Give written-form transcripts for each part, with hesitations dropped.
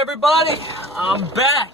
everybody, I'm back.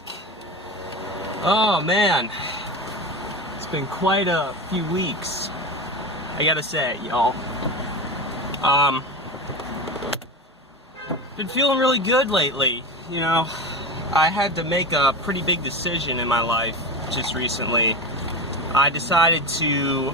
Oh man, it's been quite a few weeks, I gotta say, y'all. Been feeling really good lately. You know, I had to make a pretty big decision in my life just recently. I decided to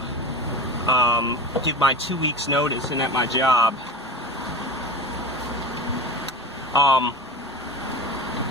give my 2 weeks notice in at my job.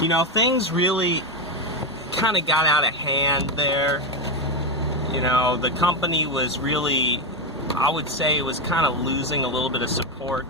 You know, things really kind of got out of hand there. You know, the company was really, I would say it was kind of losing a little bit of support.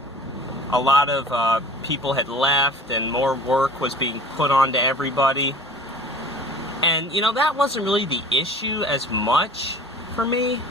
A lot of people had left and more work was being put onto everybody. And, you know, that wasn't really the issue as much for me.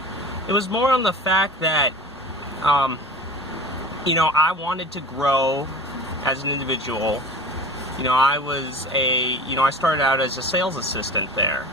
It was more on the fact that, you know, I wanted to grow as an individual. You know, I started out as a sales assistant there.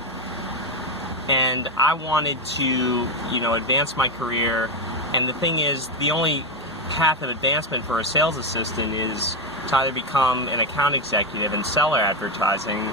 And I wanted to, you know, advance my career. And the thing is, the only path of advancement for a sales assistant is to either become an account executive and seller advertising,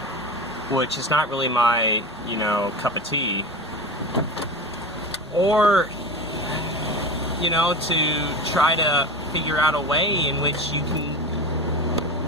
which is not really my, you know, cup of tea. Or, you know, to try to figure out a way in which you can,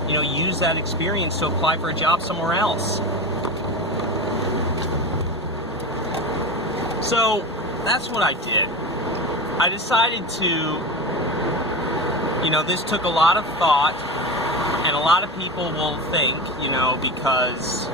you know, use that experience to apply for a job somewhere else. So that's what I did. I decided to, you know, this took a lot of thought, and a lot of people will think, you know, because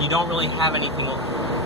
you don't really have anything,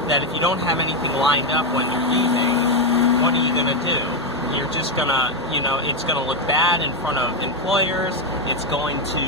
that if you don't have anything lined up when you're leaving, what are you gonna do? You're just gonna, you know, it's gonna look bad in front of employers. It's going to,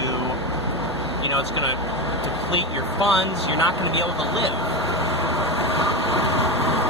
you know, it's gonna deplete your funds. You're not gonna be able to live.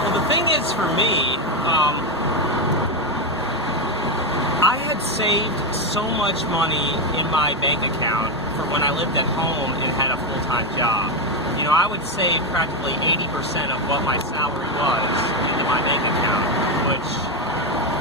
Well, the thing is, for me, I had saved so much money in my bank account for when I lived at home and had a full-time job. You know, I would save practically 80% of what my salary was into my bank account, which,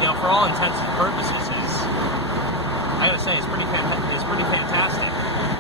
you know, for all intents and purposes is, I gotta say, it's pretty fantastic.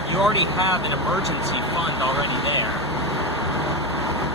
You already have an emergency fund already there.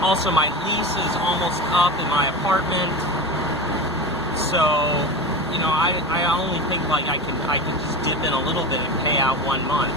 Also, my lease is almost up in my apartment, so, you know, I only think like I can just dip in a little bit and pay out 1 month.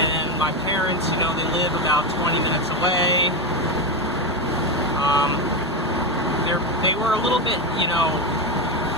And my parents, you know, they live about 20 minutes away. They were a little bit, you know,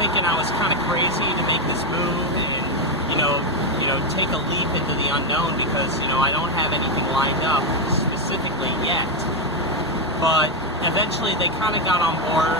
thinking I was kind of crazy to make this move and, you know, take a leap into the unknown because, you know, I don't have anything lined up specifically yet. But eventually they kind of got on board.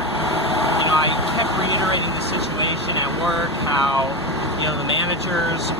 You know, I kept reiterating the situation at work, how, you know, the managers,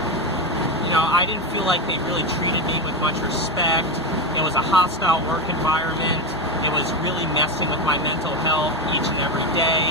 you know, I didn't feel like they really treated me with much respect. It was a hostile work environment. It was really messing with my mental health each and every day.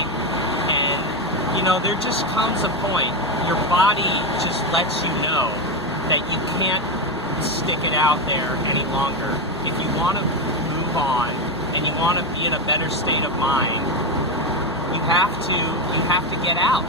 And, you know, there just comes a point, your body just lets you know that you can't stick it out there any longer. If you want to move on and you want to be in a better state of mind, you have to get out.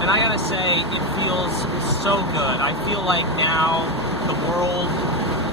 And I gotta say, it feels so good. I feel like now the world,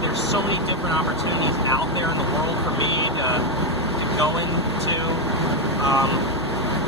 there's so many different opportunities out there in the world for me to go into.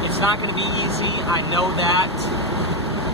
It's not going to be easy. I know that.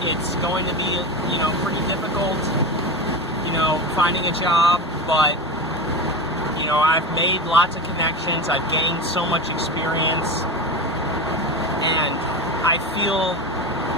It's going to be, you know, pretty difficult, you know, finding a job, but, you know, I've made lots of connections. I've gained so much experience, and I feel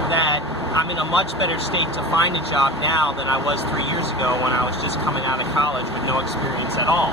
that I'm in a much better state to find a job now than I was 3 years ago when I was just coming out of college with no experience at all.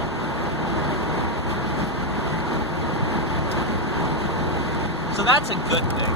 So that's a good thing.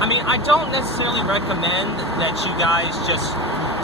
I mean, I don't necessarily recommend that you guys just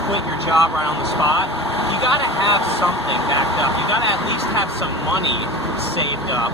quit your job right on the spot. You gotta have something backed up. You gotta at least have some money saved up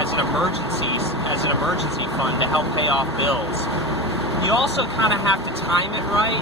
as an emergency fund to help pay off bills. You also kind of have to time it right,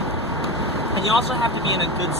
and you also have to be in a good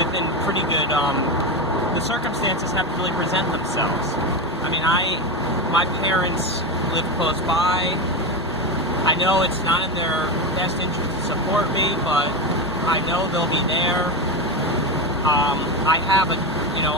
within pretty good, the circumstances have to really present themselves. I mean, my parents live close by. I know it's not in their best interest to support me, but I know they'll be there. I have a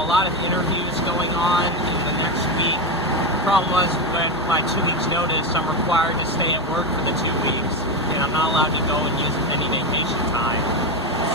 lot of interviews going on in the next week. The problem was, with my 2 weeks notice, I'm required to stay at work for the 2 weeks, and I'm not allowed to go and use any vacation time.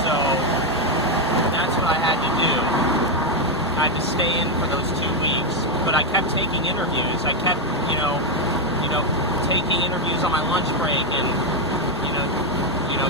So that's what I had to do. I had to stay in for those 2 weeks, but I kept taking interviews. I kept, taking interviews on my lunch break, and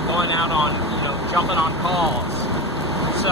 going out on, jumping on calls. So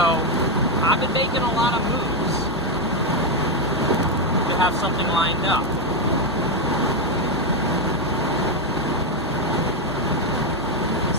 I've been making a lot of moves to have something lined up.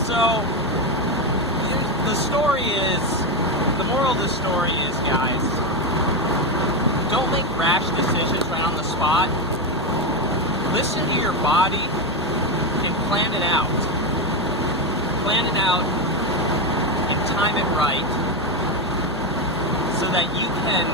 So the moral of the story is, guys, don't make rash decisions right on the spot. Listen to your body and plan it out. Plan it out and time it right so that you can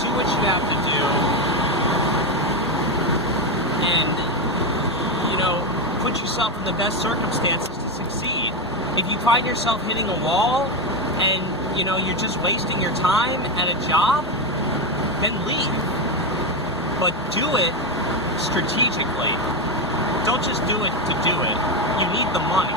do what you have to do and, put yourself in the best circumstances to succeed. If you find yourself hitting a wall and, you're just wasting your time at a job, then leave. But do it strategically. Don't just do it to do it. You need the money.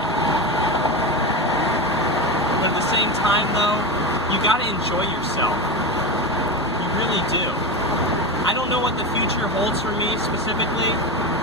But at the same time, though, you gotta enjoy yourself. You really do. I don't know what the future holds for me specifically.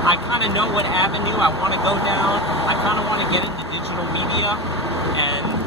I kind of know what avenue I want to go down. I kind of want to get into digital media and,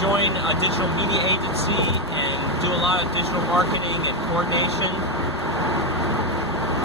join a digital media agency and do a lot of digital marketing and coordination.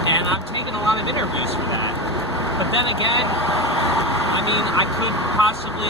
And I'm taking a lot of interviews for that. But then again,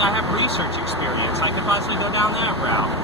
I have research experience. I could possibly go down that route.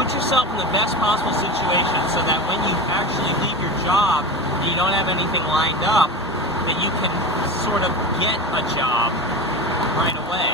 Put yourself in the best possible situation so that when you actually leave your job and you don't have anything lined up, that you can sort of get a job right away.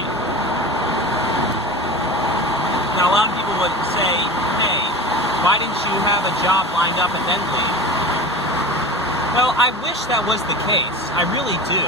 Now, a lot of people would say, hey, why didn't you have a job lined up and then leave? Well, I wish that was the case. I really do.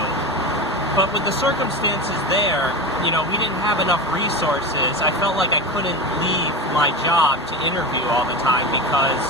But with the circumstances there, we didn't have enough resources. I felt like I couldn't leave my job to interview all the time because,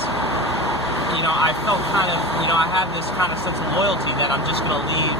I felt kind of, I had this kind of sense of loyalty that I'm just going to leave,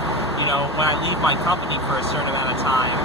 when I leave my company for a certain amount of time,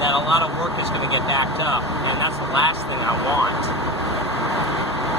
that a lot of work is going to get backed up, and that's the last thing I want.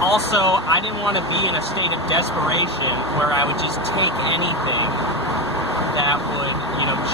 Also, I didn't want to be in a state of desperation where I would just take anything that would,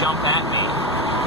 jump at me.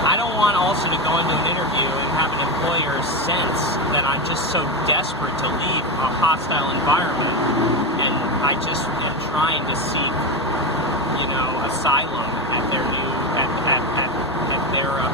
I don't want also to go into an interview and have an employer sense that I'm just so desperate to leave a hostile environment, and I just am trying to seek, asylum at their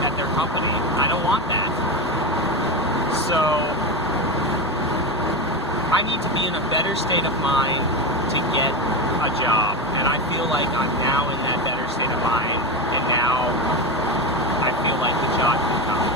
at their company. I don't want that. So I need to be in a better state of mind to get a job, and I feel like I'm now in that better state of mind, and now I feel like the job can come.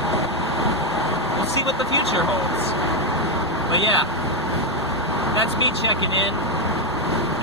We'll see what the future holds. But yeah, that's me checking in.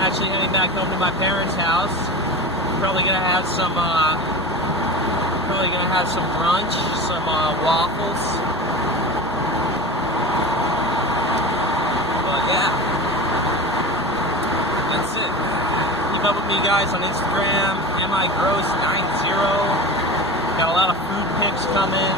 Actually heading back home to my parents' house. Probably gonna have some brunch, some waffles. But yeah, that's it. Keep up with me, guys, on Instagram, migross90. Got a lot of food pics coming.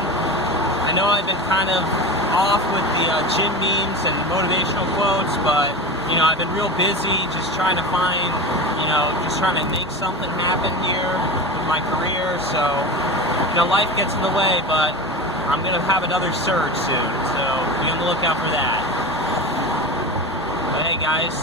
I know I've been kind of off with the gym memes and motivational quotes, but I've been real busy just trying to find, just trying to make something happen here with my career. So, life gets in the way, but I'm going to have another surge soon. So be on the lookout for that. But hey, guys,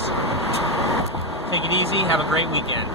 take it easy. Have a great weekend.